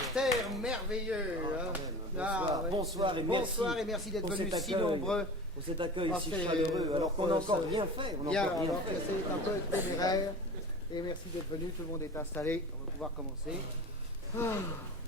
parterre merveilleux. Bonsoir et merci d'être pour venus cet si accueil. nombreux. Pour cet accueil si c'est chaleureux, alors qu'on n'a encore rien fait. C'est un peu téméraire. Et merci d'être venus, tout le monde est installé. On va pouvoir commencer.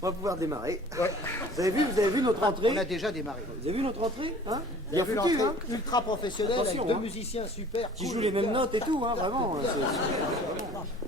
On va pouvoir démarrer. Ouais. Vous avez vu notre entrée? On a déjà démarré. Vous avez vu notre entrée, hein? Vous avez vu l'entrée ultra professionnelle, attention, avec deux musiciens super. Qui jouent les mêmes notes et tout, hein, vraiment.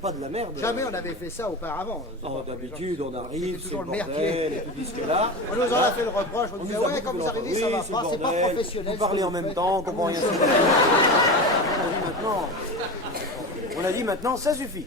Pas de la merde. Jamais on n'avait fait ça auparavant. D'habitude, on arrive, c'est toujours le le bordel, merdier. et tout jusque-là. On nous en a fait le reproche, on disait, ouais, quand vous beaucoup arrivez, ça va pas, c'est pas professionnel. Vous parlez en même temps, on comprend rien. On a dit maintenant, ça suffit.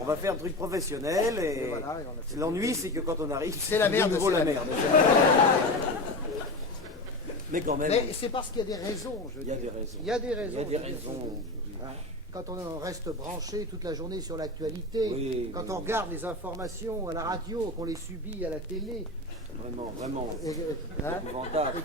On va faire un truc professionnel et l'ennui, c'est que quand on arrive, c'est la merde. C'est la merde. Mais quand même. Mais c'est parce qu'il y a des raisons, Il y a des raisons. Il y a des raisons. Il y a des raisons. Quand on reste branché toute la journée sur l'actualité, quand on regarde les informations à la radio, qu'on les subit à la télé. Vraiment. Épouvantable.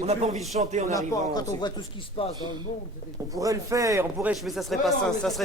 On n'a pas envie de chanter en arrivant. Quand on voit tout ce qui se passe dans le monde. On pourrait le faire, mais ça serait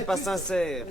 pas sincère.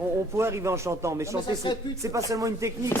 On pourrait arriver en chantant, mais chanter, c'est pas seulement une technique.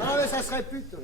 Ah, mais ça serait pute.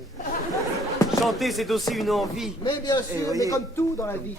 Chanter, c'est aussi une envie. Mais bien sûr, mais comme tout dans la vie.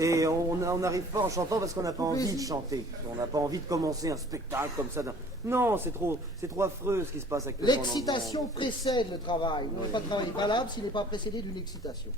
Et on n'arrive pas en chantant parce qu'on n'a pas envie de chanter. On n'a pas envie de commencer un spectacle comme ça. Non, c'est trop affreux ce qui se passe actuellement. L'excitation précède le travail. On n'a pas de travail valable s'il n'est pas précédé d'une excitation.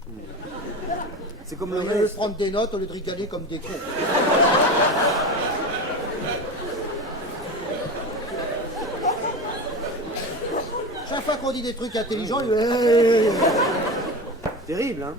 C'est comme le reste. On prendre des notes au lieu de ricaner comme des cons. Chaque fois qu'on dit des trucs intelligents, terrible, hein?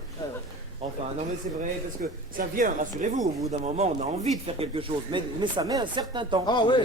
Enfin, non mais c'est vrai, parce que ça vient, rassurez-vous, au bout d'un moment, on a envie de faire quelque chose, mais ça met un certain temps. Ah oui.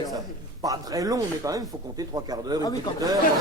Pas très long, mais quand même, il faut compter 3/4 d'heure, une petite heure,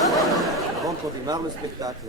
avant qu'on démarre le spectacle.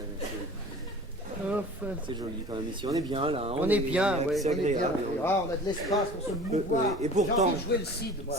C'est joli quand même ici, on est bien là. On est bien, oui. C'est agréable. On a de l'espace pour se mouvoir. Et pourtant... J'ai envie de jouer le cid, moi.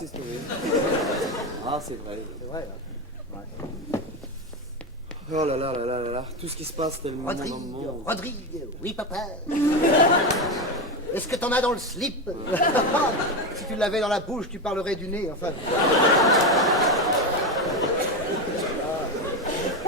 Ah, c'est vrai. C'est vrai, là. Ouais. Oh là là, tout ce qui se passe tellement... Rodrigue, oui papa. Est-ce que t'en as dans le slip? Si tu l'avais dans la bouche, tu parlerais du nez, enfin.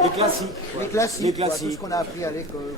Les classiques. Les classiques. Tout ce qu'on a appris à l'école.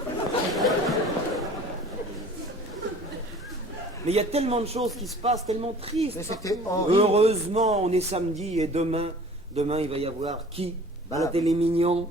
Mais il y a tellement de choses qui se passent, tellement tristes. Mais c'était horrible. Heureusement, on est samedi et demain, il va y avoir qui? La télé Mignon.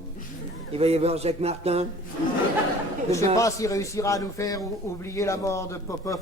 Il va y avoir Jacques Martin. Je ne sais pas s'il réussira à nous faire oublier la mort de Popov.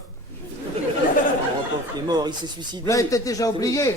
Popov qui est mort, il s'est suicidé. Vous l'avez peut-être déjà oublié.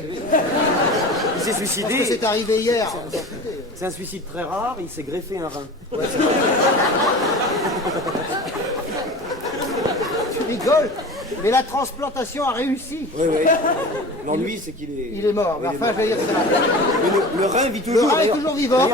Il s'est suicidé. Parce que c'est arrivé hier. C'est un suicide très rare, il s'est greffé un rein. Ouais, tu rigoles, mais la transplantation a réussi. Oui. L'ennui, c'est qu'il est... Il est mort. Mais enfin, je vais dire ça. Le rein vit toujours. Le rein est toujours vivant.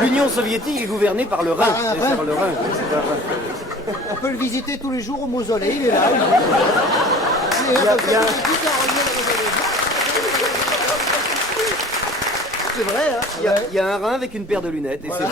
L'Union soviétique est gouvernée par le rein. Par le rein. On peut le visiter tous les jours au mausolée, il est là. C'est vrai, hein? Il y a un rein avec une paire de lunettes. Et voilà.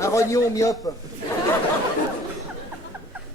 Un rognon myope.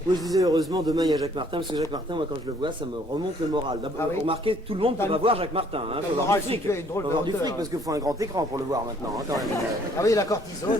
Moi je disais heureusement demain il y a Jacques Martin, parce que Jacques Martin, moi quand je le vois, ça me remonte le moral. D'abord, remarquez, tout le monde peut pas voir Jacques Martin. Hein, le moral, c'est une drôle de du fric, parce qu'il faut un grand écran pour le voir maintenant. Hein, quand même. Ah oui, la cortisone.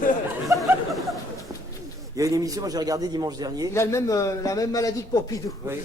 Il y a une émission que j'ai regardée dimanche dernier. Il a la même maladie que Pompidou. Oui.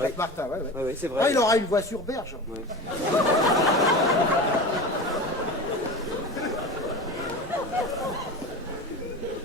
Jacques Martin, oui, c'est vrai. Ah, il aura une voix sur berge. Oui.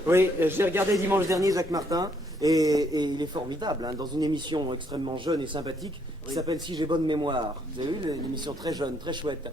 Oui, j'ai regardé dimanche dernier Jacques Martin. Et il est formidable, hein, dans une émission extrêmement jeune et sympathique qui s'appelle Si j'ai bonne mémoire. Vous avez vu, une émission très jeune, très chouette,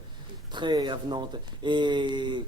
très avenante. Et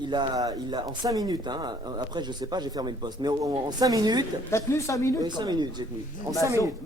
il a en 5 minutes, hein, après je sais pas, j'ai fermé le poste, mais en 5 minutes... T'as tenu 5 minutes? Oui, 5 minutes j'ai tenu. En 5 minutes,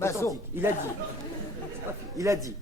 il a dit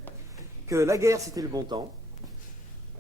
que la guerre c'était le bon temps.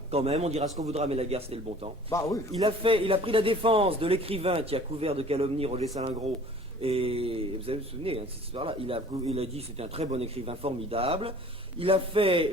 Quand même, on dira ce qu'on voudra, mais la guerre c'était le bon temps. Bah oui. Il a pris la défense de l'écrivain qui a couvert de calomnie Roger Salingro Et vous avez vous souvenez, hein, cette histoire-là, il a dit que c'était un très bon écrivain formidable. Il a fait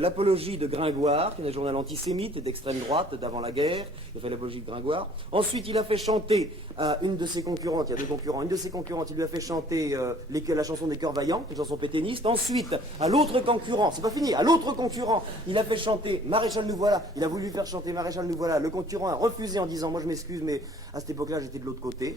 l'apologie de Gringoire, qui est un journal antisémite et d'extrême droite d'avant la guerre. Il a fait l'apologie de Gringoire. Ensuite, il a fait chanter à une de ses concurrentes, il y a deux concurrents, une de ses concurrentes, il lui a fait chanter la chanson des Cœurs Vaillants, une chanson pétainiste. Ensuite, à l'autre concurrent, c'est pas fini, à l'autre concurrent, il a fait chanter Maréchal nous voilà. Il a voulu faire chanter Maréchal nous voilà. Le concurrent a refusé en disant, moi je m'excuse, mais à cette époque-là, j'étais de l'autre côté.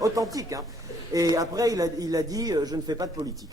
Authentique, hein. Et après, il a dit, je ne fais pas de politique.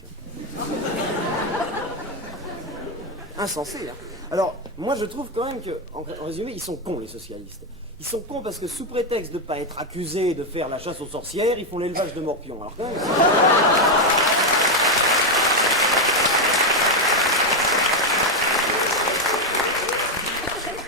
Insensé, hein. Alors, moi je trouve quand même que, en résumé, ils sont cons les socialistes. Ils sont cons parce que sous prétexte de ne pas être accusés de faire la chasse aux sorcières, ils font l'élevage de morpions. Alors quand même,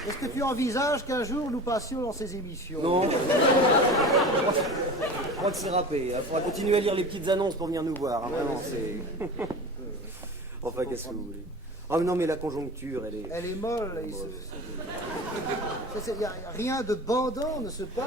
Est-ce que tu envisages qu'un jour nous passions dans ces émissions? non. Je crois que c'est râpé. Il faudra continuer à lire les petites annonces pour venir nous voir. Hein. Vraiment, c'est... Enfin, qu'est-ce que vous voulez? Oh non, mais la conjoncture, elle est... Elle est molle. Il n'y a rien de bandant ne se passe.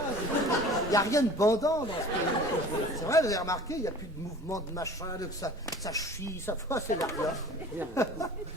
Il n'y a rien de bandant dans ce pays. C'est vrai, vous avez remarqué, il n'y a plus de mouvement de machin, de ça chie, ça passe, c'est là.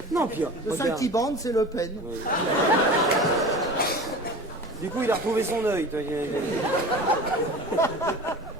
Non, pire. Le seul qui bande, c'est Le Pen. Oui. Du coup, il a retrouvé son œil.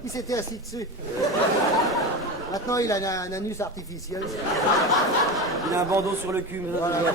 Il s'était assis dessus. Maintenant, il a un anus artificiel. Il a un bandeau sur le cul. Mais ça, voilà.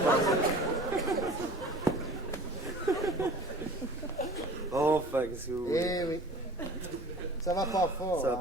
Enfin, qu'est-ce que vous voulez? Eh oui. Ça va pas fort. Ça va hein.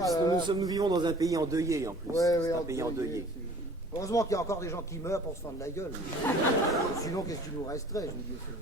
pas. Nous vivons dans un pays endeuillé en plus. Ouais, c'est un pays endeuillé. Heureusement qu'il y a encore des gens qui meurent pour se fendre la gueule. Sinon, qu'est-ce qui nous resterait, je veux dire, hein?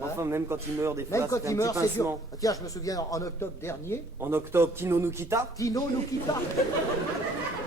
Enfin, même quand il meurt, des fois, Même quand c'est il un meurt, petit c'est dur. pincement. Ah, tiens, je me souviens, en octobre dernier, En octobre, Tino nous quitta. Tino nous quitta.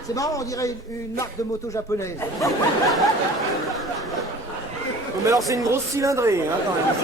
C'est marrant, on dirait une marque de moto japonaise. Oh, mais alors, c'est une grosse cylindrée, hein, quand même.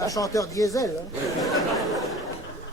Un chanteur diesel. Hein.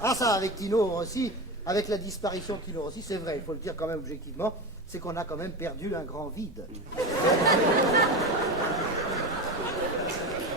Ah ça, avec Tino Rossi, avec la disparition de Tino Rossi, c'est vrai, il faut le dire quand même objectivement, c'est qu'on a quand même perdu un grand vide.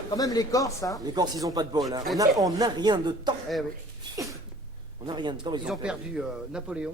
Quand même les Corses, hein. Les Corses, ils ont pas de bol. Hein. On n'a rien de temps. Eh oui. On n'a rien de temps. Ils ont perdu Napoléon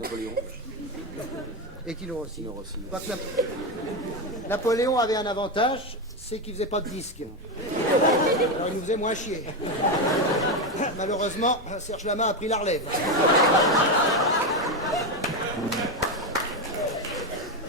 et Tino Rossi. Tino Rossi. Pas que Napoléon avait un avantage, c'est qu'il faisait pas de disques. Alors il nous faisait moins chier. Malheureusement, Serge Lama a pris la relève.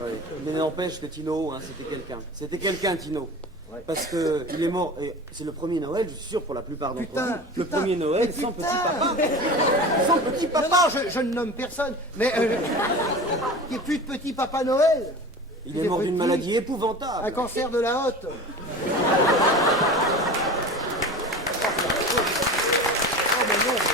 Ouais. Mais n'empêche que Tino, hein, c'était quelqu'un. C'était quelqu'un, Tino. Ouais. Parce que il est mort, et c'est le premier Noël, je suis sûr, pour la plupart d'entre vous. Le premier Noël sans petit papa. Sans petit papa. Non, je ne nomme personne, mais il n'y a plus de petit papa Noël. Il est mort d'une maladie épouvantable. Un cancer de la hotte.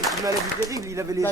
C'est une maladie terrible. Il avait les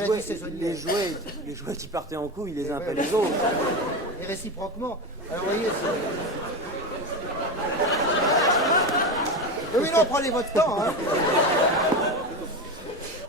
jouets qui partaient en couilles les uns après les autres. Et réciproquement. Alors vous voyez, oui, non, prenez votre temps. Hein.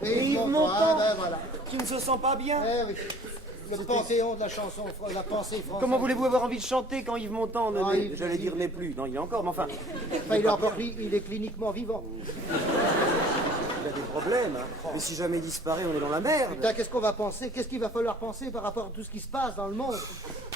Et Yves Montand, ben, voilà. qui ne se sent pas bien. Eh oui. Le panthéon de la chanson, la pensée française. Comment voulez-vous avoir envie de chanter quand Yves Montand, j'allais dire, n'est plus? Non, il est encore, mais enfin... Enfin, il est cliniquement vivant. Il a des problèmes, hein. Mais si jamais il disparaît, on est dans la merde. Putain, qu'est-ce qu'on va penser? Qu'est-ce qu'il va falloir penser par rapport à tout ce qui se passe dans le monde?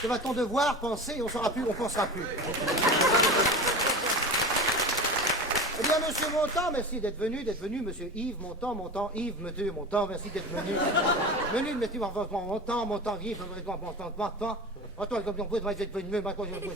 Que va-t-on devoir penser? On saura plus, on pensera plus. Eh bien, monsieur Montand, merci d'être venu, monsieur Yves Montand, Yves, monsieur Montand, merci d'être venu. Venu, monsieur Montand, Yves, Montand, attends, comme on peut être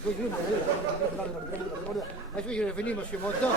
venu, je suis venu, monsieur Montand.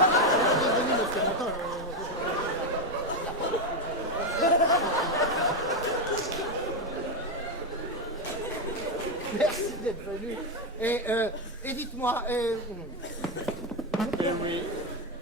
Merci d'être venu. Et dites-moi, Oui.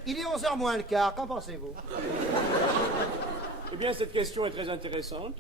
il est 11h moins le quart, qu'en pensez-vous? Eh bien, cette question est très intéressante.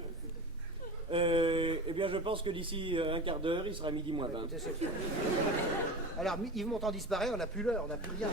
Eh bien, je pense que d'ici un quart d'heure, il sera midi moins 20. Alors, Yves Montand disparaît, on n'a plus l'heure, on n'a plus rien.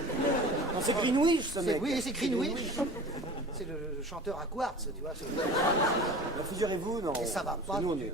Non, c'est Greenwich, ce mec. Oui, c'est Greenwich. C'est le chanteur à quartz, tu vois. Figurez-vous, non. Et ça va pas. Nous, on est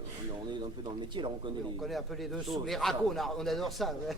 un peu dans le métier, alors on connaît On les... connaît un peu les dessous, les ragots, on adore ça. Ouais.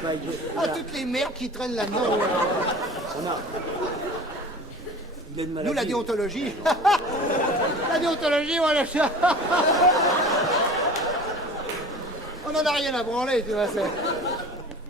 Bah, Ah, toutes les merdes qui traînent là-dedans. On a... Il a une Nous, maladie. la déontologie. La déontologie, voilà ça. On n'en a rien à branler, tu vois.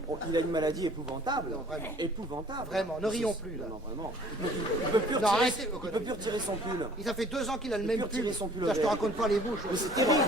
Oh, il a une maladie épouvantable. Non, vraiment. Épouvantable. Vraiment, ne rions plus, là. Non, vraiment. Il peut plus Non, retirer, arrêtez, il peut plus retirer son pull. Ça fait 2 ans qu'il a le Il même peut retirer pull. son pull Là, je te au raconte pas les bouches. Mais c'est terrible.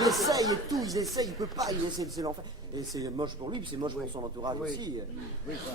Il essaye et tout, il essaye, il peut pas, c'est l'enfer. Et c'est moche pour lui, puis c'est moche pour son entourage Oui. aussi. Oui, quoi.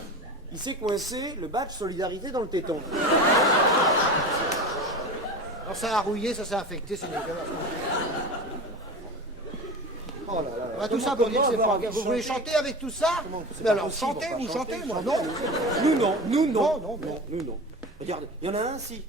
Il s'est coincé le badge solidarité dans le téton. Alors ça a rouillé, ça s'est infecté, c'est dégueulasse. Oh là là. Bah, tout ça pour dire que c'est pas... Vous voulez chanter avec tout ça? c'est Mais pas alors, possible, chantez, on va vous chanter, chantez, moi chanter. non. Nous non, nous non. Non, non, non. Nous non. Regarde, il y en a un, si.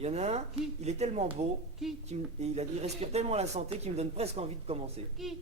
Il y en a un, Qui il est tellement beau, Qui et il respire tellement la santé qu'il me donne presque envie de commencer. Qui?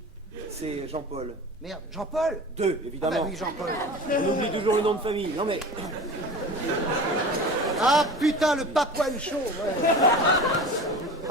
C'est Jean-Paul. Merde, Jean-Paul? Deux, Ah évidemment. bah oui, Jean-Paul. On oublie toujours le nom de famille. Non mais, Ah putain, le papouane chaud, ouais.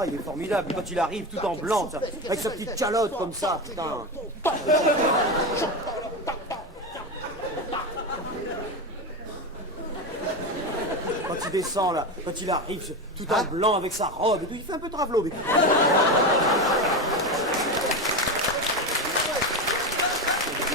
ah, il est formidable. Quand il arrive tout en blanc, ça, avec sa petite calotte comme ça, putain. Quand il descend là, quand il arrive tout en blanc avec sa robe et tout, il fait un peu travelot. Mais...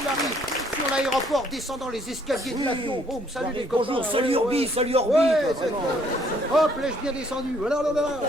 Il arrive sur l'aéroport, descendant les escaliers de l'avion. Boum, salut les copains. Bonjour, salut Ouais, Orbi, ouais. salut Orbi. Ouais, quoi, c'est vraiment. Hop, l'ai-je bien descendu. Voilà, là, là.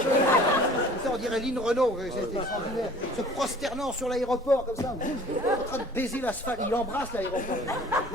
Ça, on dirait Lynn Renault, c'est extraordinaire. Se prosternant sur l'aéroport, comme ça, boum, en train de baiser l'asphalte. Il embrasse l'aéroport.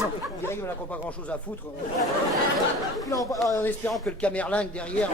Non, on dirait qu'il n'a pas grand-chose à foutre. En espérant que le camerlingue derrière...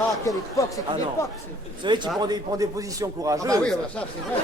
Ah, quelle époque, c'est Ah une non. époque. Vous savez qu'il prend des positions Ah courageuses. bah oui, bah ça, c'est vrai.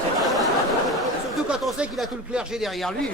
Surtout quand on sait qu'il a tout le clergé derrière lui.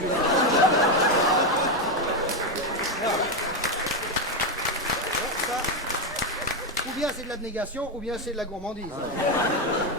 Ou bien c'est de l'abnégation, ou bien c'est de la gourmandise.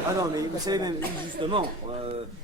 Ah non, mais vous savez même, justement,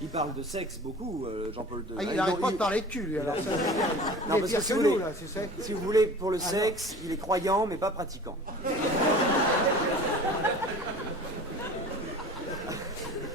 il parle de sexe beaucoup, Jean-Paul II. Ah, il n'arrête pas de parler de cul, lui, alors. Ça, il Non, est parce pire que si que vous nous, voulez- là, tu sais. Si vous voulez, pour le sexe, il est croyant, mais pas pratiquant.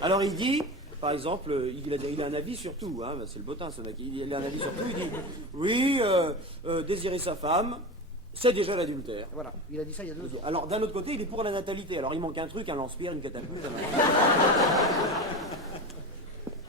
Alors il dit, par exemple, il a un avis sur tout, hein, c'est le bottin ce mec, il a un avis sur tout, il dit, oui, désirer sa femme, c'est déjà l'adultère. Voilà, il a dit ça il y a 2 ans. Alors d'un autre côté, il est pour la natalité, alors il manque un truc, un lance-pierre, une catapulte.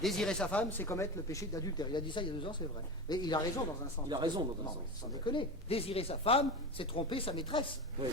Désirer sa femme, c'est commettre le péché d'adultère. Il a dit ça il y a 2 ans, c'est vrai. Mais il a raison dans un sens. Il a raison dans un Non, sens. sans déconner. Désirer sa femme, c'est tromper sa maîtresse. Oui.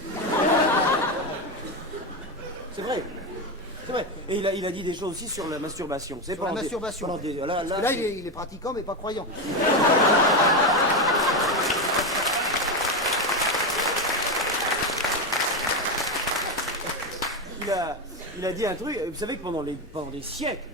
C'est vrai. C'est vrai. Et il a dit des choses aussi sur la masturbation. C'est Sur la pendant des- masturbation. pendant des- là, Parce que là, c'est- il est pratiquant, mais pas croyant. il a dit un truc, vous savez que pendant des siècles,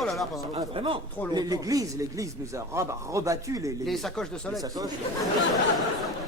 Oh là là, pendant ah, vraiment, trop longtemps. l'Église nous a rebattu Les sacoches de soleil. les sacoches,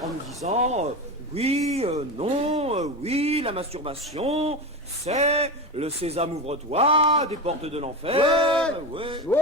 en nous disant, oui, non, oui, la masturbation, c'est le sésame ouvre-toi, des portes de l'enfer, ouais. Ouais.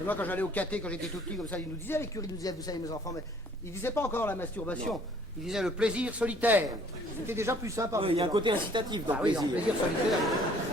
Et moi, quand j'allais au caté, quand j'étais tout petit, comme ça, ils nous disaient, les curés nous disaient, vous savez, mes enfants, mais ils disaient pas encore la masturbation. Ils disaient le plaisir solitaire. C'était déjà plus sympa. Ouais, il y a un côté incitatif dans Ah le oui, dans plaisir. le plaisir solitaire.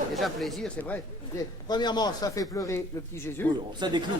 Déjà plaisir, c'est vrai. Premièrement, ça fait pleurer le petit Jésus. Oui, ça décloue.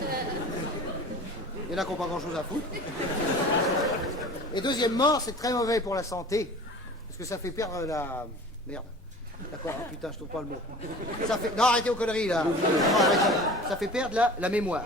Il y en a qui n'ont pas grand-chose à foutre. Et deuxièmement, c'est très mauvais pour la santé. Parce que ça fait perdre la... Merde. D'accord, oh, putain, je trouve pas le mot. Ça fait... Non, arrêtez aux conneries, là. Non, arrêtez. Ça fait perdre la mémoire.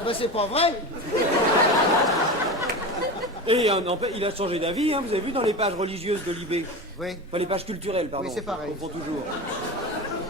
Ah ben, c'est pas vrai. Et il a changé d'avis, hein, vous avez vu dans les pages religieuses de l'IB. Oui, Enfin, les pages culturelles, pardon. Oui, c'est pareil. On comprend toujours.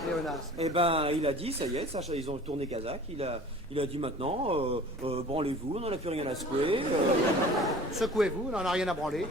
Léonas. Eh ben, il a dit, ça y est, ils ont tourné Kazakh, il a dit maintenant, branlez-vous, on n'en a plus rien à secouer. Secouez-vous, on n'en a rien à branler.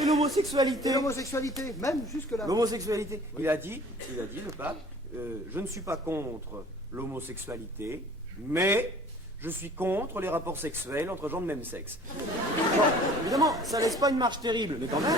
Et l'homosexualité Et l'homosexualité, même jusque-là. L'homosexualité, il a dit, le pape, je ne suis pas contre l'homosexualité, mais je suis contre les rapports sexuels entre gens de même sexe. Bon, évidemment, ça laisse pas une marche terrible, mais quand même.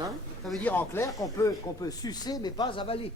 Hein? Ça veut dire en clair qu'on peut sucer mais pas avaler.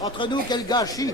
Entre nous, quel gâchis.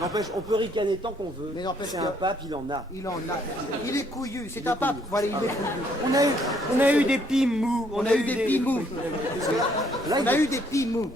N'empêche, on peut ricaner tant qu'on veut. Mais n'empêche c'est que- un pape, il en a. Il en a. Il est couillu, c'est un pape. Voilà, il est couillu. On a eu des pimous. On a eu des pimous. Là, On a eu des pimous.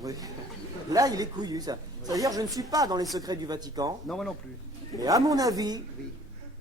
Là, il est couillu, ça. C'est-à-dire, je ne suis pas dans les secrets du Vatican, Non, moi non plus. mais à mon avis, Oui.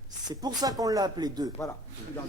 c'est pour ça qu'on l'a appelé 2. Voilà. Je suis dans le-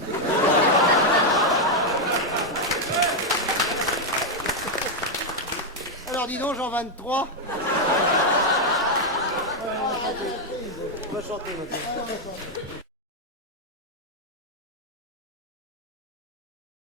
Alors dis donc, Jean 23. On va chanter maintenant.